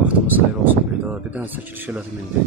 Vaxtımız xeyir olsun bir daha. Bir dənə çəkiliş elədim indi.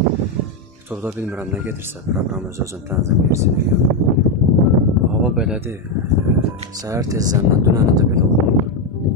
YouTube'da bilmirəm nə gedirsə, proqram özünü tənzim versin. Hava belədir. Səhər tezdən dünəni də belə oldu.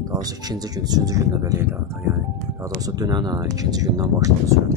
Daha doğrusu ikinci gün, üçüncü gündə belə idi artıq. Yəni daha doğrusu dünən ikinci gündən başladı sürət.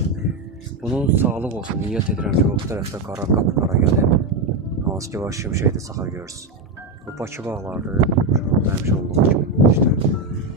Bunun sağlıq olsun. Niyyət edirəm ki, bu tərəfdə qara qapı-qara gəlib. Hansı ki var şimşəkdir, çaxar görürsünüz. Bu Bakı bağlardır. Şurada həmişə olduğu kimi işte.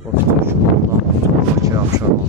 O bütün hükümandan bütün Bakı, Abşeron,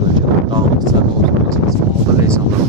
bölgələr dağlıqca olmaz. Onu da leysanlar.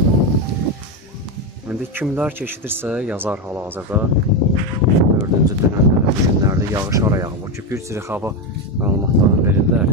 İndi kimlər ki eşidirsə yazar hal-hazırda 4-cü dönəmdə bu günlərdə yağış hara yağmur ki, bir sürü hava məlumatlarını verirlər.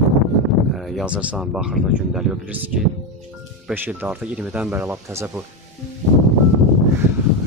Yazırsan, baxırda gündəlik bilirsiniz ki 5 ildə artıq 20-dən bəri lap təzə bu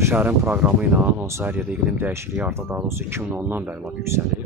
şəhərin proqramı ilə onsuz hər yerdə iqlim dəyişikliyi artıq daha doğrusu 2010-dan bəri lap yüksəlib.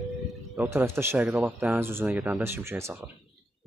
Və o tərəfdə şərqdə lap dəniz üzünə gedəndə şimşək çaxır.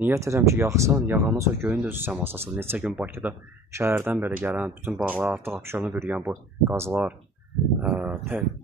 Niyyət edirəm ki, yaxsan, yağandan sonra göyün də özü səması asılır. Neçə gün Bakıda şəhərdən belə gələn bütün bağlar, artıq Abşeronu bürüyən bu qazlar,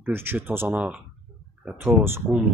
bürkü, tozanaq, toz, qum,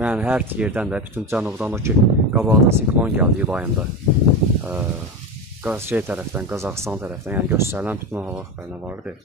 yəni hər yerdən də, bütün cənubdan o ki, qabağda siklon gəldi yıl ayında. Tərəfdən, Qazaxıstan tərəfdən, yəni göstərilən bütün hava xəbərinə vardı.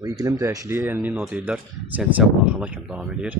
Bu iqlim dəyişikliyi, yəni o deyirlər, sentyabrın axırına kimi davam edir.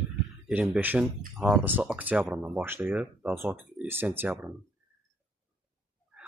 25-in hardasa oktyabrından başlayıb, daha sonra sentyabrından.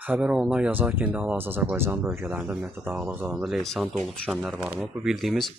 Xəbər olanlar yazar ki, indi hal-hazırda Azərbaycan bölgələrində, ümumiyyətlə dağlıq zalanda leysan dolu düşənlər varmı? Bu bildiyimiz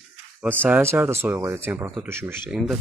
və səhər-səhər də soyuq idi, temperatur düşmüşdü. İndi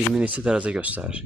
20 neçə dərəcə göstərir.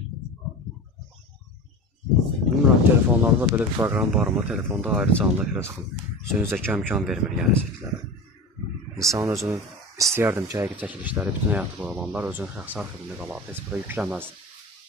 Bilmirəm, telefonlarda belə bir proqram varmı? Telefonda ayrı canlı efirə çıxın. Sözün zəka imkan vermir yəni seçkilərə. İnsanın özünü istəyərdim ki, həqiqi çəkilişləri, bütün həyatı olanlar özünün şəxsi arxivində qalardı. Heç bura yükləməz.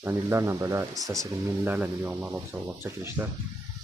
Mən illərlə belə istəsədim, minlərlə, milyonlarla olub çəkilişlər.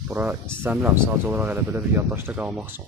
Bura istəmirəm, sadəcə olaraq elə belə bir yaddaşda qalmaq üçün.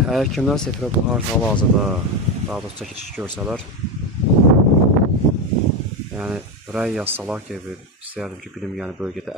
Əgər kimlər efirə baxar, hal-hazırda daha doğrusu çəkiliş görsələr, yəni rəy yazsalar ki, istəyərdim ki, bilim yəni bölgədə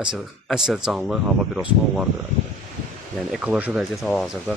əsl canlı hava bürosuna onlar verərdi. Yəni ekoloji vəziyyət hal-hazırda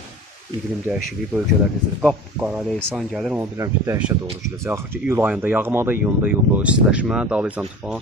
iqlim dəyişikliyi bölgələrində qap-qara leysan gəlir, onu bilirəm ki, dəhşət olur ki, axır ki, iyul ayında yağmadı, iyunda istiləşmə, dağlıcan tufan,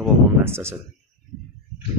onun nəticəsidir.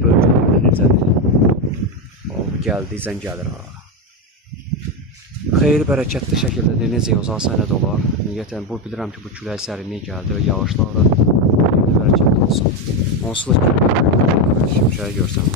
Bölgələrdə necədir? O, gəldiyəcən gəlir ha. Xeyir, bərəkətli şəkildə necə yozal sənəd olar. Niyyətən, bu bilirəm ki, bu külək sərinliyi gəldi və yağışlar da bərəkətli olsun. Onsuz da şimşəyi görsəm.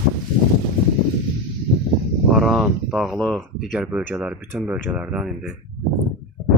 Aran, Dağlıq, digər bölgələr, bütün bölgələrdən indi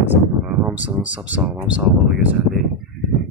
insanlara hamısının sağlam, sağlıqlı, gözəllik,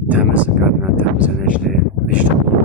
təmiz qəlblə təmiz enerjili, vicdanlı,